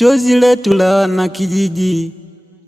Chozi letu la wana kijiji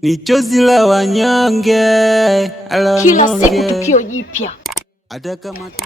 ni chozi la wanyonge. Kila siku tukio jipya.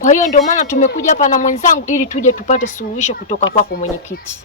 Kwa hiyo ndio maana tumekuja hapa na mwenzangu ili tuje tupate suluhisho kutoka kwako mwenyekiti.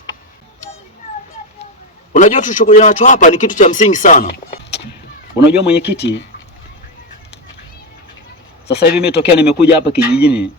Unajua tulichokuja nacho hapa ni kitu cha msingi sana. Unajua mwenyekiti, sasa hivi imetokea nimekuja hapa kijijini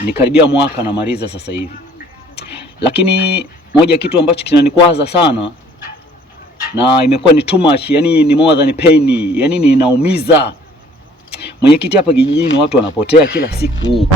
ni karibia mwaka na maliza sasa hivi. Lakini moja kitu ambacho kinanikwaza sana na imekuwa ni too much, yani ni more than pain, yani ninaumiza. Mwenyekiti, hapa kijijini watu wanapotea kila siku.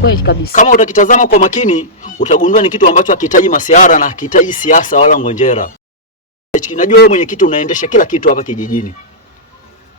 Kweli kabisa. Kama utakitazama kwa makini, utagundua ni kitu ambacho hakihitaji masiara na hakihitaji siasa wala ngonjera. Najua wewe mwenyekiti unaendesha kila kitu hapa kijijini.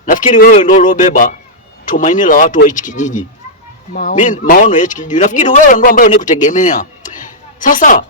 Nafikiri wewe ndio uliobeba tumaini la watu wa hichi kijiji. Maono ya hichi kijiji. Nafikiri wewe ndio ambaye unayekutegemea. Sasa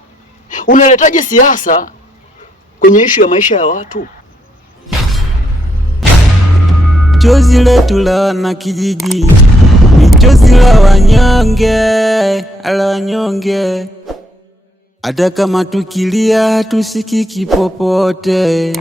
unaletaje siasa kwenye issue ya maisha ya watu? Chozi letu la wana kijiji ni chozi la wanyonge, hata kama tukilia tusikiki popote.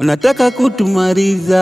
Unataka kutumaliza.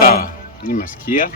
Sawa, nimesikia.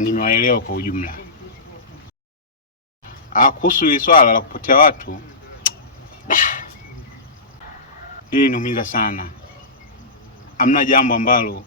Nimewaelewa kwa ujumla. Kuhusu hili swala la kupotea watu, hili niumiza sana. Hamna jambo ambalo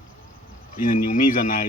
linaniumiza na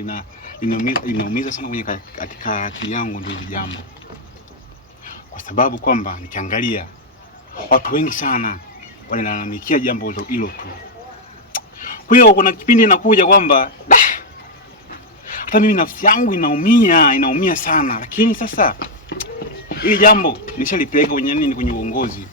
linaumiza sana kwenye katika akili yangu ndio hili jambo. Kwa sababu kwamba nikiangalia watu wengi sana wanalalamikia jambo hilo tu. Kwa hiyo kuna kipindi inakuja kwamba hata mimi nafsi yangu inaumia sana, lakini sasa hili jambo nishalipeleka kwenye uongozi.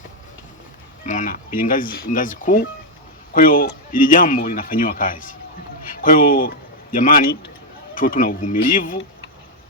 Umeona? Kwenye ngazi kuu. Kwa hiyo hili jambo linafanywa kazi. Kwa hiyo jamani, tuwe tuna uvumilivu.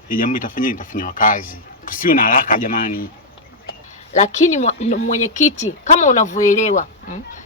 Hili jambo litafanywa kazi. Tusiwe na haraka jamani. Lakini mwenyekiti, kama unavyoelewa,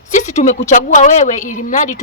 sisi tumekuchagua wewe ili mradi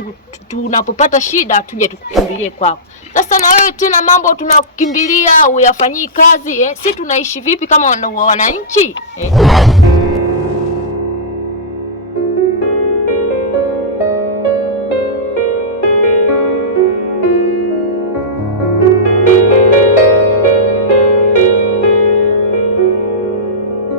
tunapopata shida tuje tukukimbilie kwako. Sasa na wewe tena mambo tunakukimbilia uyafanyii kazi, sisi tunaishi vipi kama wananchi?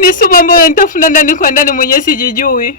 Ni sumu ambayo nitafuna ndani kwa ndani mwenyewe sijijui.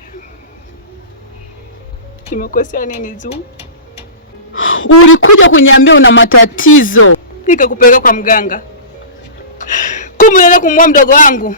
Nimekosea nini Zuu? Ulikuja kuniambia una matatizo, nikakupeleka kwa mganga. Kumbe unaenda kumua mdogo wangu.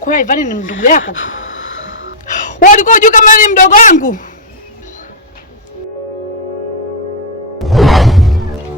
Kwa Ivani ni ndugu yako? Walikuwa unajua kama ni mdogo wangu?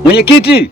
Mwenyekiti,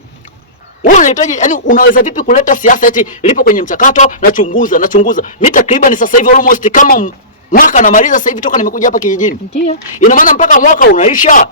wewe unahitaji, yani unaweza vipi kuleta siasa eti lipo kwenye mchakato nachunguza. Mimi takriban sasa hivi almost kama mwaka namaliza sasa hivi toka nimekuja hapa kijijini. Ndio. Ina maana mpaka mwaka unaisha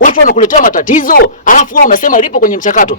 watu wanakuletea matatizo, alafu wewe unasema lipo kwenye mchakato,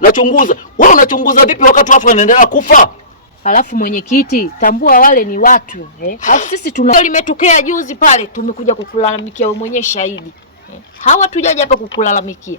nachunguza. Wewe unachunguza vipi wakati watu wanaendelea kufa? Alafu mwenyekiti, tambua wale ni watu, Alafu sisi limetokea juzi pale, tumekuja kukulalamikia wewe mwenyewe shahidi. Hawa tujaje hapa kukulalamikia.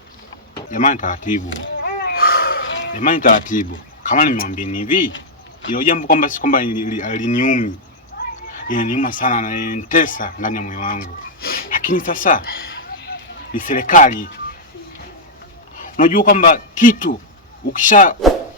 Jamani taratibu. Kama nimwambia hivi, hilo jambo kwamba si kwamba aliniumi. Inaniuma sana na inanitesa ndani ya moyo wangu. Lakini sasa ni serikali. Unajua kwamba kitu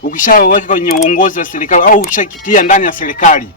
ukishaweka kwenye uongozi wa serikali au ukishakitia ndani ya serikali,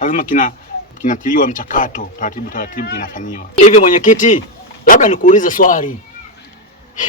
lazima kinatiliwa mchakato, taratibu kinafanywa. Hivi mwenyekiti, labda nikuulize swali.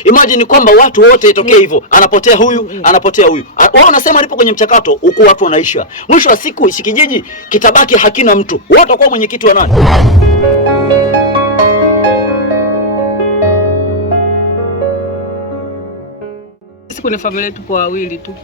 Imagine kwamba watu wote itokee hivyo, anapotea huyu, anapotea huyu. Wao unasema alipo kwenye mchakato huku watu wanaisha. Mwisho wa siku hichi kijiji kitabaki hakina mtu. Wewe utakuwa mwenyekiti wa nani? Sisi kwenye familia tupo wawili tu,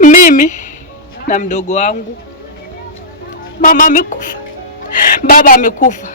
mimi na mdogo wangu. Mama amekufa, baba amekufa.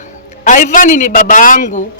Ivani ni baba yangu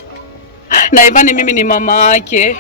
na Ivani mimi ni mama yake.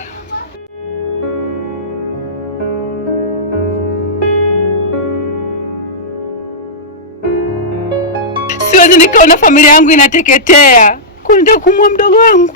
Siwezi nikaona familia yangu inateketea kwenda kumua mdogo wangu.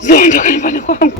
Zondoka nyumbani kwangu.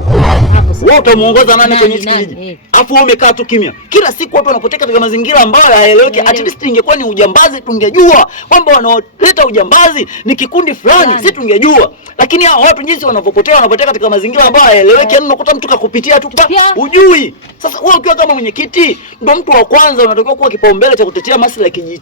Wewe utamuongoza nani kwenye hiki kijiji? Afu wewe umekaa tu kimya. Kila siku watu wanapoteka katika mazingira ambayo hayaeleweki. At least ingekuwa ni ujambazi tungejua kwamba wanaoleta ujambazi ni kikundi fulani, sisi tungejua. Lakini hao watu jinsi wanapoteka katika mazingira ambayo hayaeleweki, yani unakuta mtu kakupitia tu hujui. Sasa wewe ukiwa kama mwenyekiti, ndio mtu wa kwanza unatakiwa kuwa kipaumbele cha kutetea maslahi ya kijiji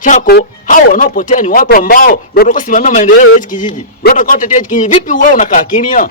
chako. Hao wanaopotea ni watu ambao ndio watakao simamia maendeleo ya hiki kijiji. Ndio watakao tetea hiki kijiji. Vipi wewe unakaa kimya?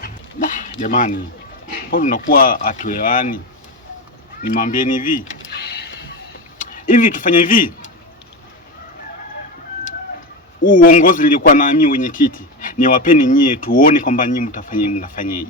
Jamani, mbona tunakuwa hatuelewani? Nimwambieni hivi tufanye hivi. Uongozi nilikuwa na mimi mwenyekiti, niwapeni nyie tuone kwamba nyie mnafanyaje.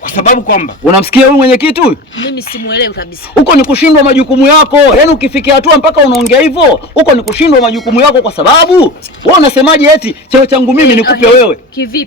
Kwa sababu kwamba unamsikia huyu mwenyekiti huyu? Mimi simuelewi kabisa. Huko ni kushindwa majukumu yako. Yaani ukifikia hatua mpaka unaongea hivyo, huko ni kushindwa majukumu yako kwa sababu wewe unasemaje eti cheo changu mimi nikupe wewe?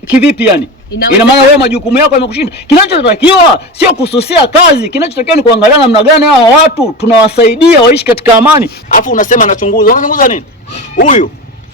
Kivipi yani? Ina maana wewe majukumu yako yamekushinda. Kinachotakiwa sio kususia kazi, kinachotakiwa ni kuangalia namna gani hawa watu tunawasaidia waishi katika amani. Alafu unasema nachunguza. Unachunguza nini? Huyu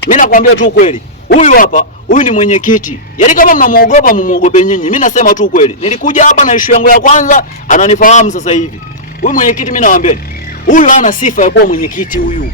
mimi nakwambia tu kweli. Huyu hapa, huyu ni mwenyekiti. Yaani kama mnamuogopa mumuogope nyinyi. Mimi nasema tu kweli. Nilikuja hapa na issue yangu ya kwanza, ananifahamu sasa hivi. Huyu mwenyekiti mimi nawaambia, huyu hana sifa ya kuwa mwenyekiti huyu.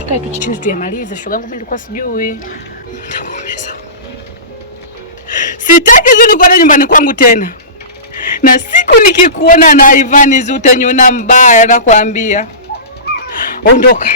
Tukae tu chini tuyamalize. Shoga yangu mimi nilikuwa sijui. Nitakuuliza. Sitaki zuni kwenda nyumbani kwangu tena. Na siku nikikuona na Ivani utaniona mbaya na kuambia. Ondoka.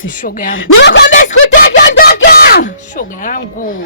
Si shoga yangu. Ninakwambia sikutaki, ondoka. Shoga yangu.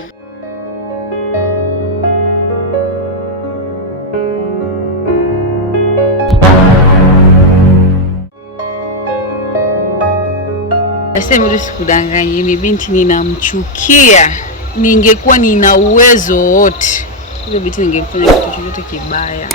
Nasema ndio sikudanganya, mimi binti ninamchukia. Ningekuwa nina uwezo wote, hiyo binti ningemfanya kitu chochote kibaya.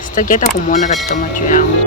Sitaki hata kumuona katika macho yangu.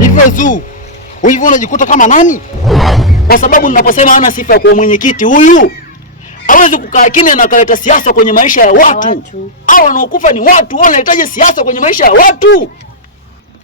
Hivyo hivyo unajikuta kama nani? Kwa sababu ninaposema hana sifa ya kuwa mwenyekiti huyu, hawezi kukaa kimya na kaleta siasa kwenye maisha ya watu. Hao wanaokufa ni watu, wao wanahitaji siasa kwenye maisha ya watu.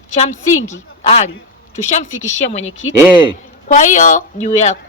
Cha msingi, Ali, tushamfikishia mwenyekiti. Kwa hiyo juu yako.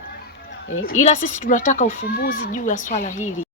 Ila sisi tunataka ufumbuzi juu ya swala hili.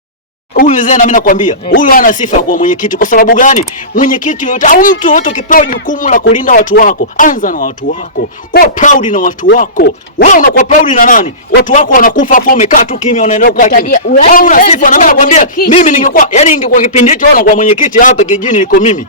Huyu mzee na mimi nakwambia, huyu hana sifa ya kuwa mwenyekiti. Kwa sababu gani? Mwenyekiti yote au mtu yote ukipewa jukumu la kulinda watu wako, anza na watu wako. Kuwa proud na watu wako. Wewe unakuwa proud na nani? Watu wako wanakufa afu umekaa tu kimya unaendelea kukaa kimya. Wewe una sifa na mimi nakwambia, mimi ningekuwa ingekuwa kipindi hicho unakuwa mwenyekiti hapa kijijini niko mimi.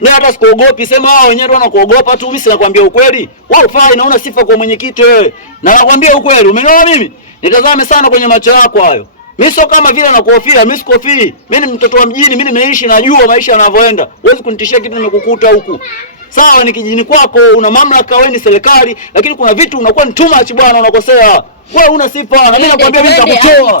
Na hata sikuogopi, sema wao wenyewe wanakuogopa tu, mimi sinakwambia ukweli. Wewe ufai na una sifa kwa mwenyekiti wewe. Na nakwambia ukweli, umeelewa mimi? Nitazame sana kwenye macho yako hayo. Mimi sio kama vile nakuhofia, mimi sikofii. Mimi ni mtoto wa mjini, mimi nimeishi najua maisha yanavyoenda. Huwezi kunitishia kitu nimekukuta huku. Sawa ni kijijini kwako, una mamlaka, wewe ni serikali, lakini kuna vitu unakuwa ni too much bwana, unakosea. Wewe una sifa, na mimi nakwambia mimi nitakutoa.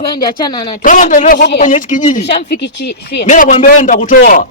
Twende achana na kama nitaendelea kuwepo kwenye hichi kijiji. Shamfikishia. Mimi nakwambia wewe nitakutoa.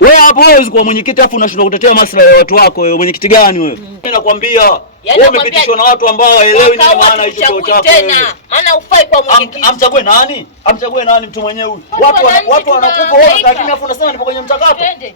Wewe hapo wewe usikuwa mwenyekiti afu unashindwa kutetea maslahi ya watu wako wewe. Mwenyekiti gani wewe? Mimi nakwambia wewe umepitishwa na watu ambao hawaelewi nini maana hicho cheo chako. Maana ufai kwa mwenyekiti. Amchague nani? Amchague nani mtu mwenyewe huyu? Watu wanakufa wote lakini afu unasema nipo kwenye mchakato. Twende.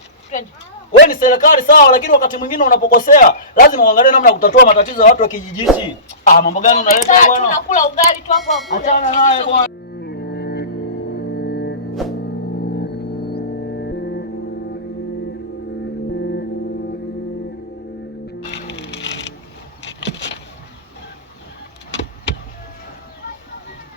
Wewe ni serikali sawa, lakini wakati mwingine unapokosea lazima uangalie namna ya kutatua matatizo ya watu wa kijiji. Mambo gani unaleta bwana? Tunakula ugali tu hapo. Achana naye bwana.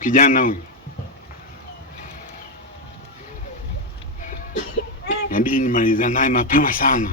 Kijana huyu inabidi nimalizane naye mapema sana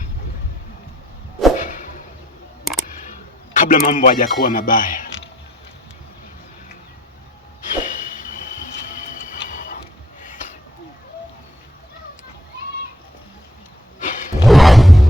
kabla mambo hajakuwa mabaya.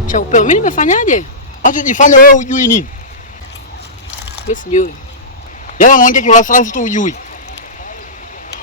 Cha upeo, mimi nimefanyaje? Acha jifanya wewe hujui nini? Mimi sijui. Yaani unaongea kiurahisi tu hujui.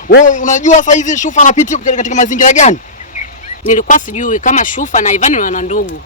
Wewe unajua saa hizi Shufa anapitia katika mazingira gani? Nilikuwa sijui kama Shufa na Ivan wana ndugu.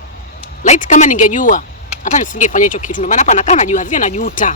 Laiti kama ningejua, hata nisingefanya hicho kitu. Ndio maana hapa nakaa najua zia najuta.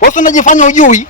Wewe unajifanya hujui?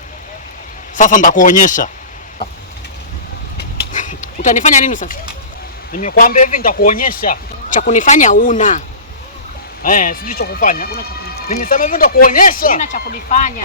Sasa nitakuonyesha. Utanifanya nini sasa? Nimekwambia hivi nitakuonyesha. Cha kunifanya una. Sijui cha kufanya. Nimesema hivi nitakuonyesha. Sina cha kunifanya.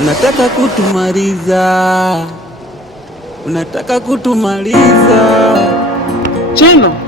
Unataka kutumaliza. Unataka kutumaliza. Chino,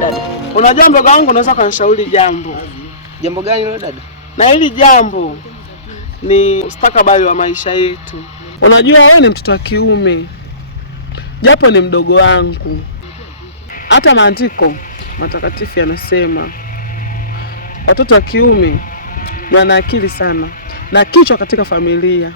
dada. Unajua mdogo wangu unaweza kunishauri jambo. Jambo gani hilo dada? Na hili jambo ni mustakabali wa maisha yetu. Unajua wewe ni mtoto wa kiume. Japo ni mdogo wangu. Hata maandiko matakatifu yanasema watoto wa kiume wana akili sana na kichwa katika familia.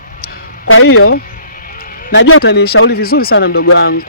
Kwa hiyo najua utanishauri vizuri sana mdogo wangu.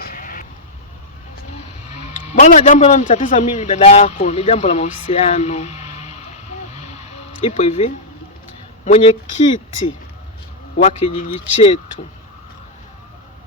Bwana, jambo linalonitatiza mimi dada yako ni jambo la mahusiano. Ipo hivi. Mwenyekiti wa kijiji chetu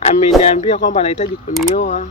ameniambia kwamba anahitaji kunioa.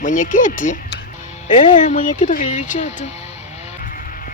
Mwenyekiti? Mwenyekiti wa kijiji chetu.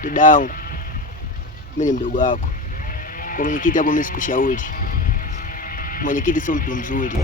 Dada yangu, mimi ni mdogo wako. Kwa mwenyekiti hapo mimi sikushauri. Mwenyekiti sio mtu mzuri.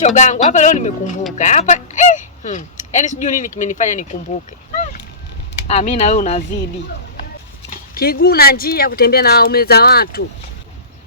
Shogangu hapa leo nimekumbuka. Hapa yaani sijui nini kimenifanya nikumbuke. Mimi na wewe unazidi. Kiguu na njia kutembea na waume za watu.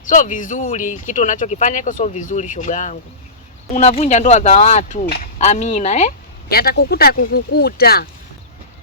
Sio vizuri, kitu unachokifanya hiko sio vizuri shogangu. Unavunja ndoa za watu. Amina Yatakukuta kukukuta.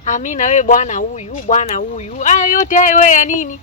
Amina wewe bwana huyu. Hayo yote hayo wewe ya nini?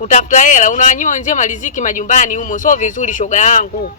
Utafuta hela, unawanyima wenzio maliziki majumbani humo. Sio vizuri shoga yangu.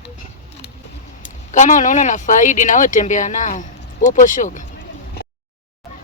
Kama unaona na faidi na wewe tembea nao. Upo shoga?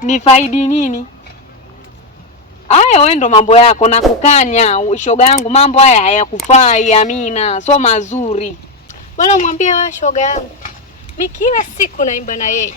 Ni faidi nini? Haya wewe ndo mambo yako na kukanya shoga yangu, mambo haya hayakufai Amina, sio mazuri. Bwana umwambie wewe shoga yangu. Mimi kila siku naimba na yeye.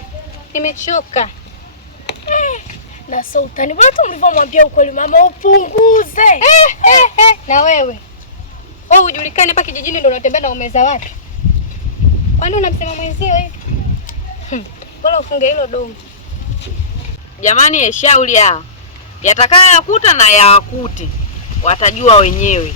Nimechoka. Na sultani bwana tu mlivyomwambia ukweli mama upunguze. Na wewe hujulikani hapa kijijini ndio unatembea na umeza watu. Kwani unamsema mwenzio hivi? Bora ufunge hilo domo. Jamani, shauri yao. Yatakaya yakuta na yawakute. Watajua wenyewe.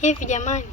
Hivi jamani,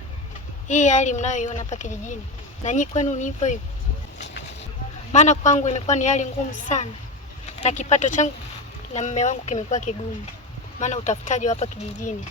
hii hali mnayoiona hapa kijijini na nyinyi kwenu ni hivyo hivyo? Maana kwangu imekuwa ni hali ngumu sana. Na kipato changu na mume wangu kimekuwa kigumu. Maana utafutaji hapa kijijini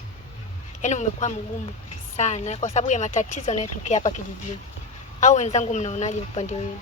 yaani umekuwa mgumu sana kwa sababu ya matatizo yanayotokea hapa kijijini. Au wenzangu mnaonaje upande wenu?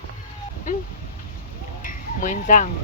Mwenzangu,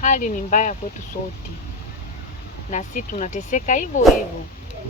hali ni mbaya kwetu sote. Na sisi tunateseka hivyo hivyo.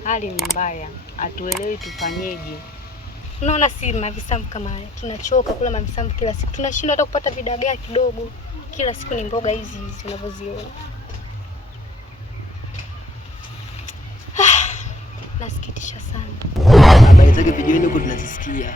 Hali ni mbaya, hatuelewi tufanyeje. Unaona si mavisambu kama haya. Tunachoka kula mavisambu kila siku. Tunashindwa hata kupata vidagaa kidogo. Kila siku ni mboga hizi unavyoziona. Nasikitisha sana. Habari zake vijijini huko tunazisikia.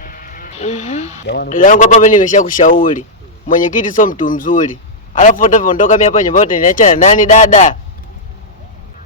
Dada yangu hapa mimi nimeshakushauri. Mwenyekiti sio mtu mzuri. Alafu utavyoondoka mimi hapa nyumbani utaniacha na nani dada?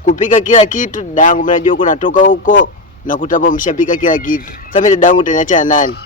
Kupika kila kitu dada yangu, mimi najua uko natoka huko na kutapa mshapika kila kitu. Sasa mimi dada yangu utaniacha na nani?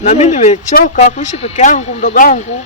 Na mimi nimechoka kuishi peke yangu mdogo wangu.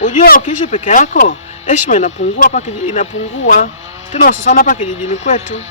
Unajua ukiishi peke yako heshima inapungua hapa inapungua. Tena hususan hapa kijijini kwetu.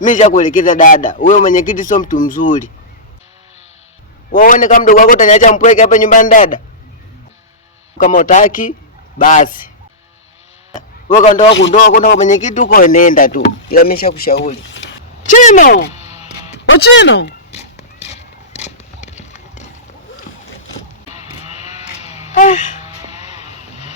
Mimi nishakuelekeza dada, huyo mwenyekiti sio mtu mzuri. Waone kama mdogo wako utaniacha mpweke hapa nyumbani dada. Kama utaki basi. Wewe kaondoka kundoa kwenda kwa mwenyekiti huko nenda tu. Ila mimi nishakushauri. Chino! Ochino!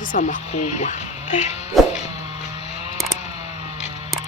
Sasa makubwa.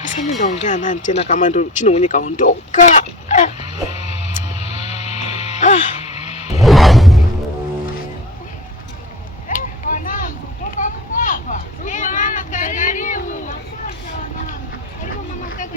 Sasa mimi naongea nani tena kama ndo Chino mwenye kaondoka?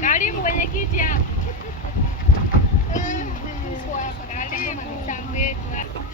Karibu kwenye kiti hapa.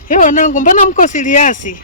He wanangu, mbona mko siliasi?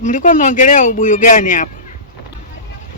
Mlikuwa mnaongelea ubuyu gani hapa?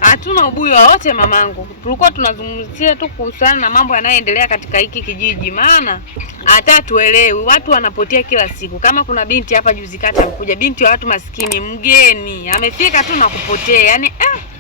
Hatuna ubuyu wote mamangu. Tulikuwa tunazungumzia tu kuhusiana na mambo yanayoendelea katika hiki kijiji, maana hata tuelewi, watu wanapotea kila siku. Kama kuna binti hapa juzi kata mkuja, binti wa watu maskini, mgeni, amefika tu na kupotea. Yaani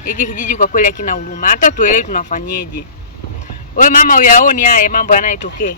hiki kijiji kwa kweli hakina huruma. Hata tuelewi tunafanyeje. Wewe mama uyaoni haya mambo yanayotokea?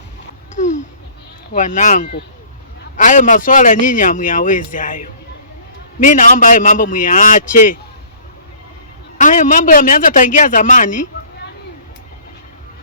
Wanangu, hayo maswala nyinyi hamyawezi hayo. Mimi naomba hayo mambo muyaache. Hayo mambo yameanza tangia zamani.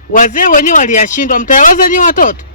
Wazee wenyewe waliyashindwa, mtayaweza nyinyi watoto?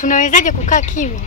Tunawezaje kukaa kimya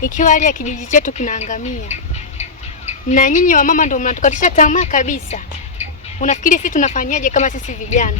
ikiwa hali ya kijiji chetu kinaangamia? Na nyinyi wa mama ndio mnatukatisha tamaa kabisa. Unafikiri sisi tunafanyaje kama sisi vijana?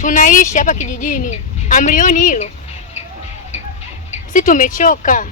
Tunaishi hapa kijijini. Amlioni hilo? Sisi tumechoka.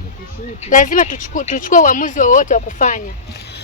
Lazima tuchukue uamuzi wowote wa kufanya.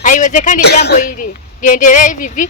Haiwezekani jambo hili liendelee hivi hivi.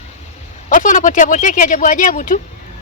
Watu wanapotea kiajabu ajabu tu.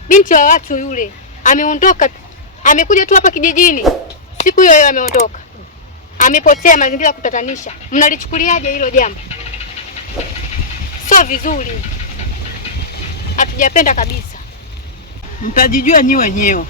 Binti wa watu yule ameondoka, amekuja tu hapa kijijini. Siku hiyo ameondoka. Amepotea, mazingira kutatanisha. Mnalichukuliaje hilo jambo? Sio vizuri. Hatujapenda kabisa. Mtajijua nyi wenyewe.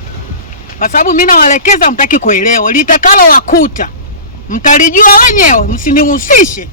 Kwa sababu mimi nawaelekeza mtaki kuelewa. Litakalo wakuta mtalijua wenyewe, msinihusishe.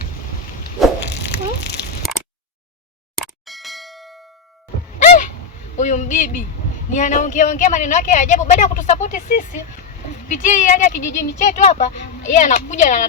Huyu mbibi ni anaongea maneno yake ya ajabu baada ya kutusapoti sisi kupitia hii hali ya kijijini chetu hapa. Yeye anakuja na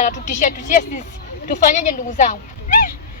anatutishia sisi. Tufanyaje ndugu zangu?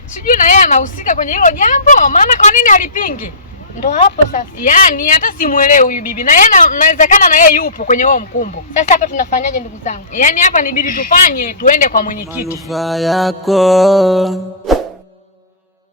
Sijui na yeye anahusika kwenye hilo jambo, maana kwa nini alipingi? Ndo hapo sasa. Yaani hata simuelewi huyu bibi. Na yeye inawezekana na yeye yupo kwenye huo mkumbo. Sasa hapa tunafanyaje ndugu zangu? Yaani hapa nibidi tufanye tuende kwa mwenyekiti. Manufaa yako.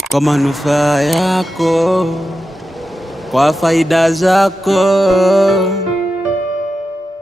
Kwa manufaa yako. Kwa faida zako.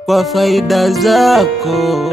Kwa faida zako.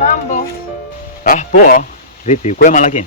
Mambo. Poa. Vipi? Kwema lakini?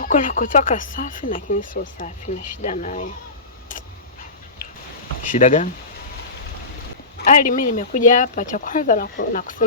Uko nakotoka safi lakini sio safi, na shida nayo. Shida gani? Ali, mimi nimekuja hapa, cha kwanza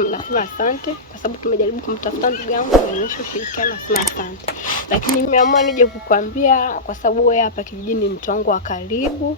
nasema asante kwa sababu tumejaribu kumtafuta ndugu yangu na kuonyesha ushirikiano, nasema asante. Lakini nimeamua nije kukuambia kwa sababu wewe hapa kijijini ni mtu wangu wa karibu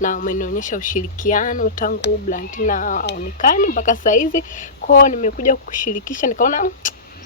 na umenionyesha ushirikiano tangu Blantina aonekane mpaka saa hizi. Kwao nimekuja kukushirikisha, nikaona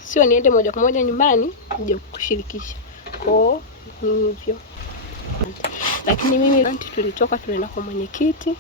sio niende moja kwa moja nyumbani nije kukushirikisha. Kwao hivyo. Lakini mimi tulitoka tunaenda kwa mwenyekiti.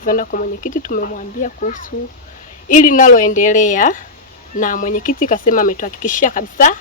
Tunaenda kwa mwenyekiti, tumemwambia kuhusu ili naloendelea, na mwenyekiti kasema ametuhakikishia kabisa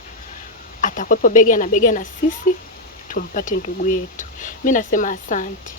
atakuwepo bega na sisi tumpate ndugu yetu. Mimi nasema asante.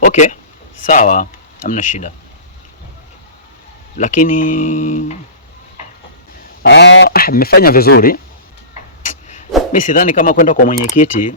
Okay, sawa, hamna shida. Lakini mmefanya vizuri. Mimi sidhani kama kwenda kwa mwenyekiti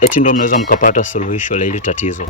eti ndio mnaweza mkapata suluhisho la hili tatizo.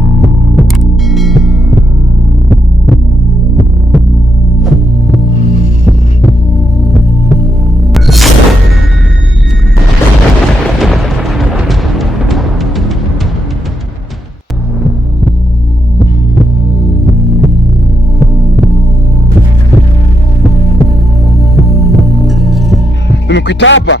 Nimekuita hapa,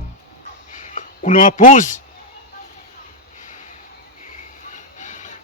kuna wapuuzi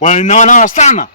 wananinawana sana.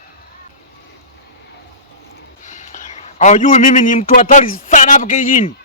Hawajui mimi ni mtu hatari sana hapa kijijini.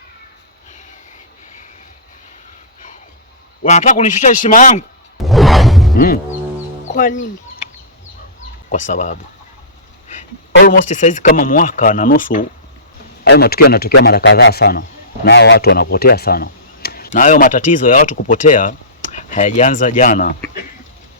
Wanataka kunishusha heshima yangu. Kwa nini? Kwa sababu almost saizi kama mwaka na nusu hayo matukio yanatokea mara kadhaa sana, na hao watu wanapotea sana. Na hayo matatizo ya watu kupotea hayajaanza jana.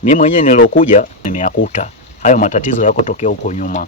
Mimi mwenyewe nilokuja nimeyakuta hayo matatizo yako tokea huko nyuma.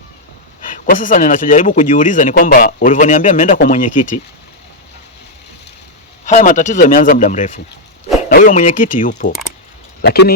Kwa sasa ninachojaribu kujiuliza ni kwamba ulivyoniambia mmeenda kwa mwenyekiti, haya matatizo yameanza muda mrefu na huyo mwenyekiti yupo, lakini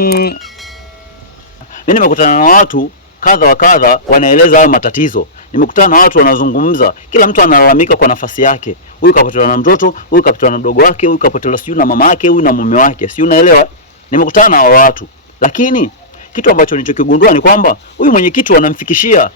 mimi nimekutana na watu kadha wa kadha wanaeleza hayo matatizo. Nimekutana na watu wanazungumza, kila mtu analalamika kwa nafasi yake. Huyu kapotelewa na mtoto, huyu kapotelewa na mdogo wake, huyu kapotelewa sijui na mama yake, huyu na mume wake. Si unaelewa? Nimekutana na watu. Lakini kitu ambacho nilichokigundua ni kwamba huyu mwenyekiti wanamfikishia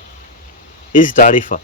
hizi taarifa,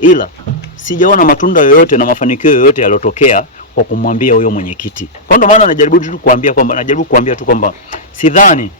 ila sijaona matunda yoyote na mafanikio yoyote yalotokea kwa kumwambia huyo mwenyekiti. Kwa ndio maana najaribu kuambia tu kwamba sidhani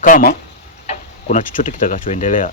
kama kuna chochote kitakachoendelea.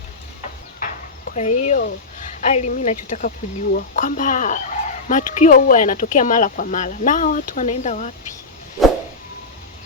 Kwa hiyo Ali, mimi nachotaka kujua kwamba matukio huwa yanatokea mara kwa mara, na watu wanaenda wapi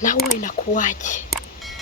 na huwa inakuwaje?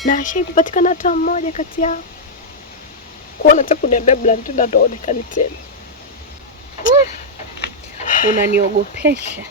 Na ashai kupatikana hata mmoja kati yao? Kwa unataka kuniambia Blantyre ndo aonekane tena? Unaniogopesha.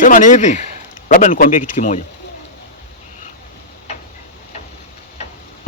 Sema ni hivi, labda nikwambie kitu kimoja.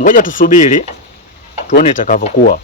Ngoja tusubiri tuone itakavyokuwa,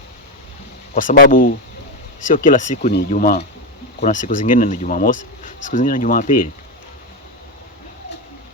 kwa sababu sio kila siku ni Ijumaa. Kuna siku zingine ni Jumamosi, siku zingine ni Jumapili.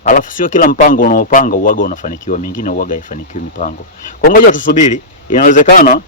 Alafu sio kila mpango unaopanga uwaga unafanikiwa, mingine uwaga haifanikiwi mipango. Kwa ngoja tusubiri, inawezekana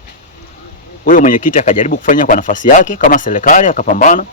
huyo mwenyekiti akajaribu kufanya kwa nafasi yake kama serikali, akapambana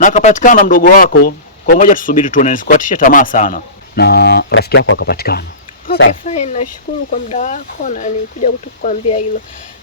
na akapatikana mdogo wako. Kwa ngoja tusubiri tuone, nisikuatishe tamaa sana. Na rafiki yako akapatikana. Okay, fine, nashukuru kwa muda wako na nilikuja kukuambia hilo.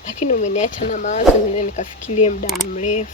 Lakini umeniacha na mawazo nile nikafikirie muda mrefu.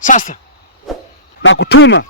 Sasa nakutuma,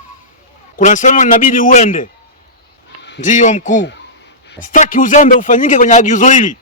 kuna sehemu inabidi uende. Ndiyo mkuu. Sitaki uzembe ufanyike kwenye agizo hili.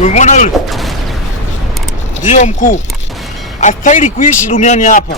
Umemwona yule? Ndiyo mkuu. Astahili kuishi duniani hapa.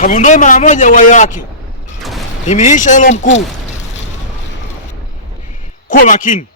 Kamondoe mara moja uhai wake. Imeisha hilo mkuu. Kuwa makini.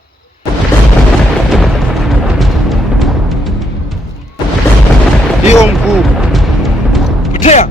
Ndiyo mkuu. Potea.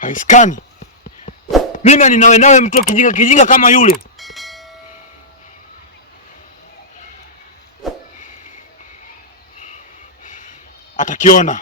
Haiskani. Mimi ninawe nawe mtu kijinga kama yule. Atakiona.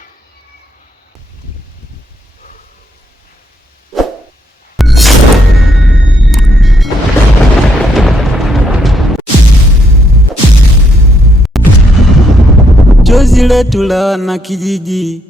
Chozi letu la wana kijiji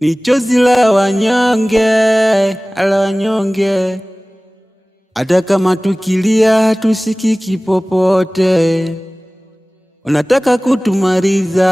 ni chozi la wanyonge, hata kama tukilia hatusikiki popote. Unataka kutumaliza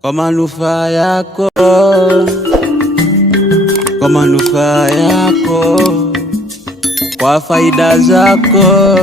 kwa manufaa yako, kwa faida zako,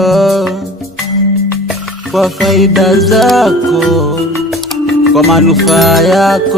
kwa manufaa yako,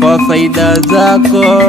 kwa faida zako.